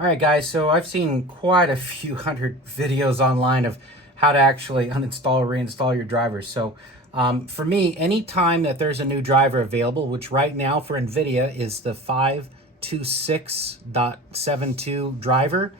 All right, guys, so I've seen quite a few hundred videos online of how to actually uninstall or reinstall your drivers. So for me, anytime that there's a new driver available, which right now for NVIDIA is the 526.72 driver,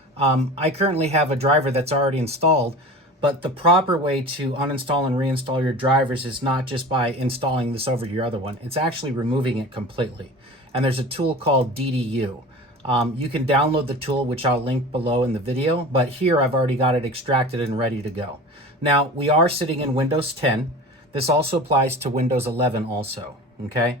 I currently have a driver that's already installed, but the proper way to uninstall and reinstall your drivers is not just by installing this over your other one. It's actually removing it completely. And there's a tool called DDU. You can download the tool, which I'll link below in the video, but here I've already got it extracted and ready to go. Now, we are sitting in Windows 10. This also applies to Windows 11 also, okay?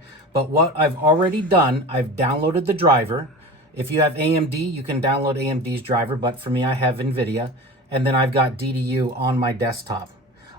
But what I've already done, I've downloaded the driver. If you have AMD, you can download AMD's driver, but for me, I have NVIDIA, and then I've got DDU on my desktop.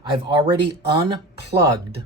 I've already unplugged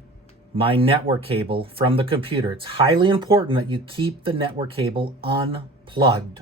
my network cable from the computer. It's highly important that you keep the network cable unplugged,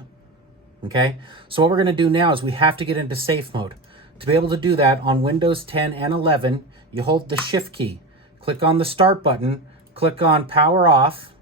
okay? So what we're gonna do now is we have to get into safe mode. To be able to do that on Windows 10 and 11, you hold the Shift key, click on the Start button, click on Power Off,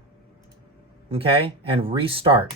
okay, and restart,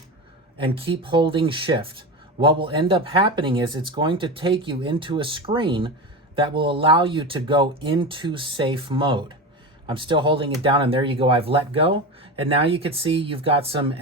and keep holding Shift. What will end up happening is it's going to take you into a screen that will allow you to go into safe mode. I'm still holding it down, and there you go. I've let go, and now you can see you've got some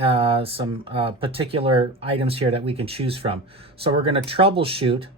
particular items here that we can choose from. So we're going to troubleshoot,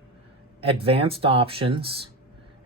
advanced options,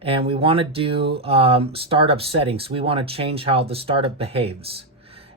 and we want to do startup settings. We want to change how the startup behaves.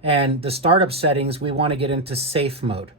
And the startup settings, we want to get into safe mode.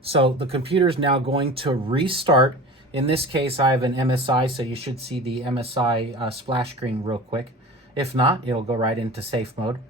So the computer is now going to restart. In this case, I have an MSI, so you should see the MSI splash screen real quick. If not, it'll go right into safe mode.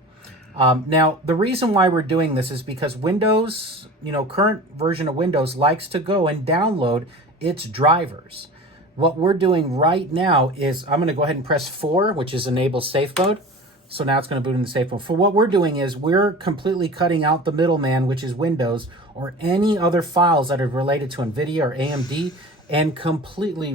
Now, the reason why we're doing this is because Windows, current version of Windows likes to go and download its drivers. What we're doing right now is I'm going to go ahead and press 4, which is enable safe mode. So now it's going to boot in the safe mode. For what we're doing is we're completely cutting out the middleman, which is Windows, or any other files that are related to NVIDIA or AMD, and completely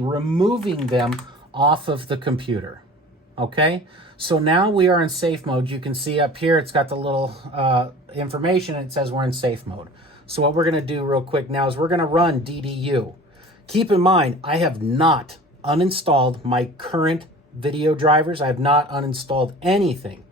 removing them off of the computer. Okay, so now we are in safe mode. You can see up here, it's got the little information. It says we're in safe mode. So what we're going to do real quick now is we're going to run DDU. Keep in mind, I have not uninstalled my current video drivers. I have not uninstalled anything,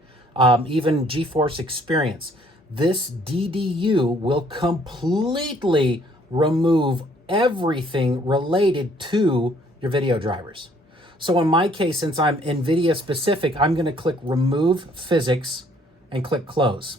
even GeForce Experience. This DDU will completely remove everything related to your video drivers. So in my case, since I'm NVIDIA specific, I'm going to click Remove Physics and click Close.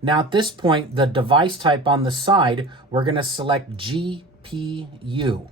Now at this point, the device type on the side, we're going to select GPU.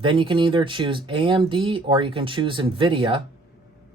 Then you can either choose AMD or you can choose NVIDIA,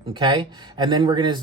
okay? And then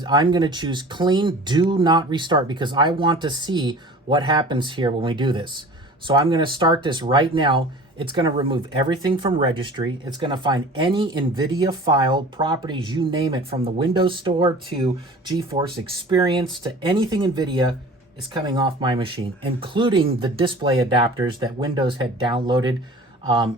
I'm going to choose Clean, Do Not Restart, because I want to see what happens here when we do this. So I'm going to start this right now. It's going to remove everything from registry. It's going to find any NVIDIA file, properties, you name it, from the Windows Store to GeForce Experience to anything NVIDIA is coming off my machine, including the display adapters that Windows had downloaded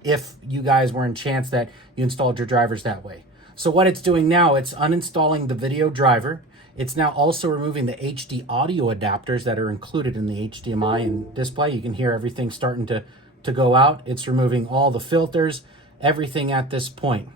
if you guys were in chance that you installed your drivers that way. So what it's doing now, it's uninstalling the video driver. It's now also removing the HD audio adapters that are included in the HDMI and display. You can hear everything starting to go out. It's removing all the filters, everything at this point.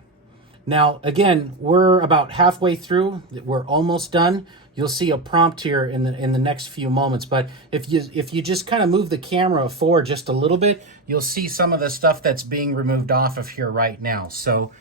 Now, again, we're about halfway through. We're almost done. You'll see a prompt here in the next few moments. But if you just kind of move the camera forward just a little bit, you'll see some of the stuff that's being removed off of here right now. So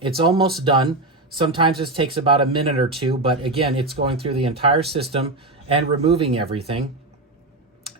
it's almost done. Sometimes this takes about a minute or two, but again, it's going through the entire system and removing everything.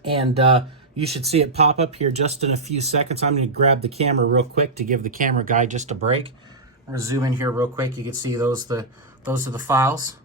And you should see it pop up here just in a few seconds. I'm going to grab the camera real quick to give the camera guy just a break. I'm going to zoom in here real quick. You can see those are the files.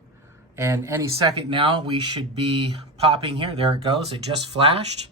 And any second now, we should be popping here. There it goes. It just flashed.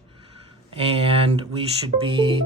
And we should be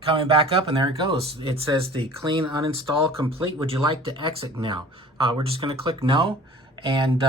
coming back up, and there it goes. It says the clean uninstall complete. Would you like to exit now? We're just going to click no. And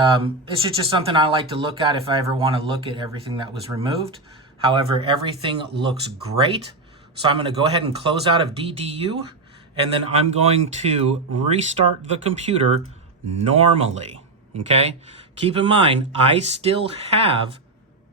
this is just something I like to look at if I ever want to look at everything that was removed. However, everything looks great. So I'm going to go ahead and close out of DDU, and then I'm going to restart the computer normally, okay? Keep in mind, I still have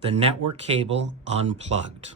the network cable unplugged.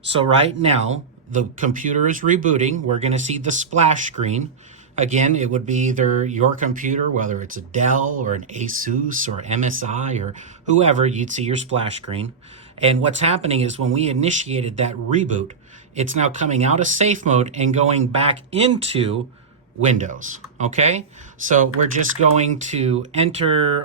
So right now, the computer is rebooting, we're going to see the splash screen. Again, it would be either your computer, whether it's a Dell or an Asus or MSI or whoever, you'd see your splash screen. And what's happening is when we initiated that reboot, it's now coming out of safe mode and going back into Windows, okay? So we're just going to enter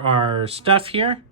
our stuff here.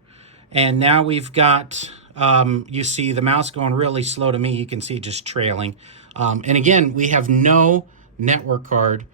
And now we've got, you see the mouse going really slow to me. You can see it just trailing. And again, we have no network card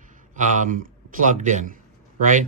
plugged in, right?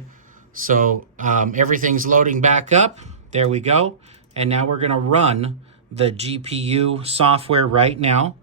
So everything's loading back up. There we go. And now we're going to run the GPU software right now.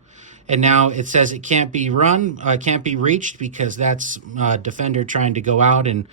And now it says it can't be run, can't be reached, because that's Defender trying to go out and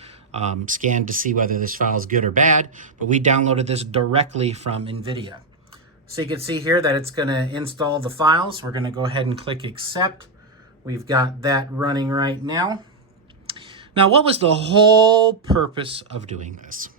scan to see whether this file is good or bad. But we downloaded this directly from NVIDIA. So you can see here that it's going to install the files. We're going to go ahead and click accept. We've got that running right now. Now, what was the whole purpose of doing this?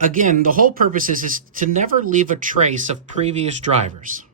Again, the whole purpose is to never leave a trace of previous drivers.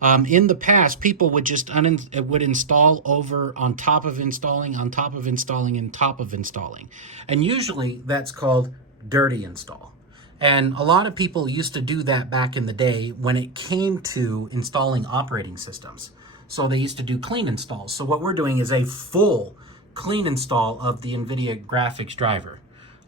In the past, people would just would install over on top of installing, on top of installing, and top of installing. And usually that's called dirty install. And a lot of people used to do that back in the day when it came to installing operating systems. So they used to do clean installs. So what we're doing is a full clean install of the NVIDIA graphics driver.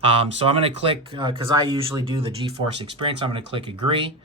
So I'm going to click, because I usually do the GeForce Experience, I'm going to click agree,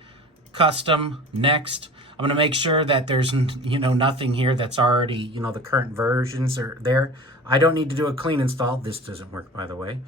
custom, next. I'm going to make sure that there's, nothing here that's already, the current versions are there. I don't need to do a clean install. This doesn't work, by the way.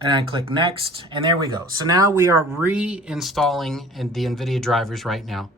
And I click next, and there we go. So now we are reinstalling the NVIDIA drivers right now.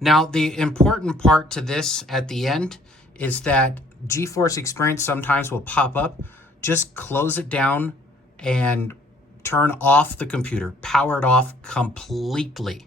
Now, the important part to this at the end is that GeForce Experience sometimes will pop up. Just close it down and turn off the computer. Power it off completely.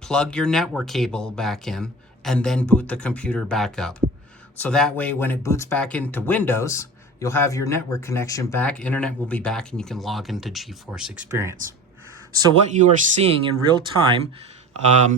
Plug your network cable back in, and then boot the computer back up. So that way, when it boots back into Windows, you'll have your network connection back, internet will be back, and you can log into GeForce Experience. So what you are seeing in real time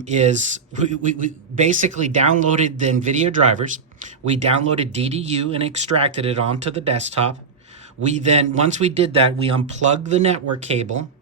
is we basically downloaded the NVIDIA drivers. We downloaded DDU and extracted it onto the desktop. We then, once we did that, we unplugged the network cable.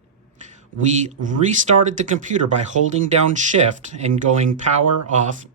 We restarted the computer by holding down Shift and going power off,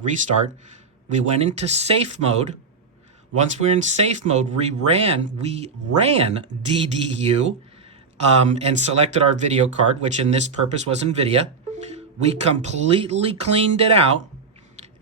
restart. We went into safe mode. Once we're in safe mode, we ran DDU and selected our video card, which in this purpose was NVIDIA. We completely cleaned it out.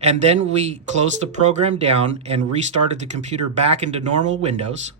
And then we closed the program down and restarted the computer back into normal Windows.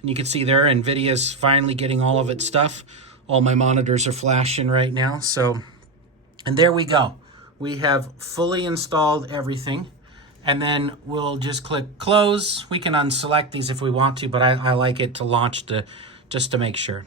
And you can see there, NVIDIA's finally getting all of its stuff. All my monitors are flashing right now. So, and there we go. We have fully installed everything. And then we'll just click close. We can unselect these if we want to, but I like it to launch just to make sure.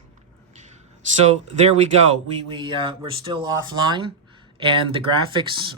So there we go. We're still offline. And the graphics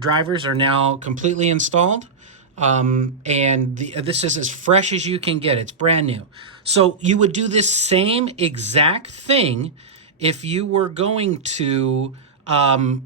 drivers are now completely installed. This is as fresh as you can get. It's brand new. So you would do this same exact thing if you were going to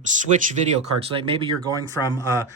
switch video cards. Like maybe you're going from a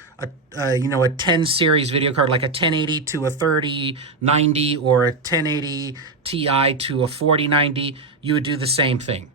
10 series video card, like a 1080 to a 3090 or a 1080 Ti to a 4090. You would do the same thing.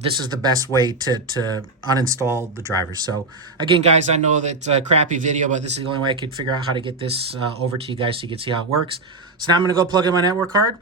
This is the best way to uninstall the drivers. So again, guys, I know that's a crappy video, but this is the only way I could figure out how to get this over to you guys so you can see how it works. So now I'm going to go plug in my network card,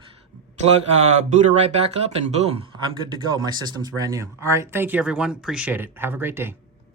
boot her right back up, and boom, I'm good to go. My system's brand new. All right, thank you, everyone. Appreciate it. Have a great day.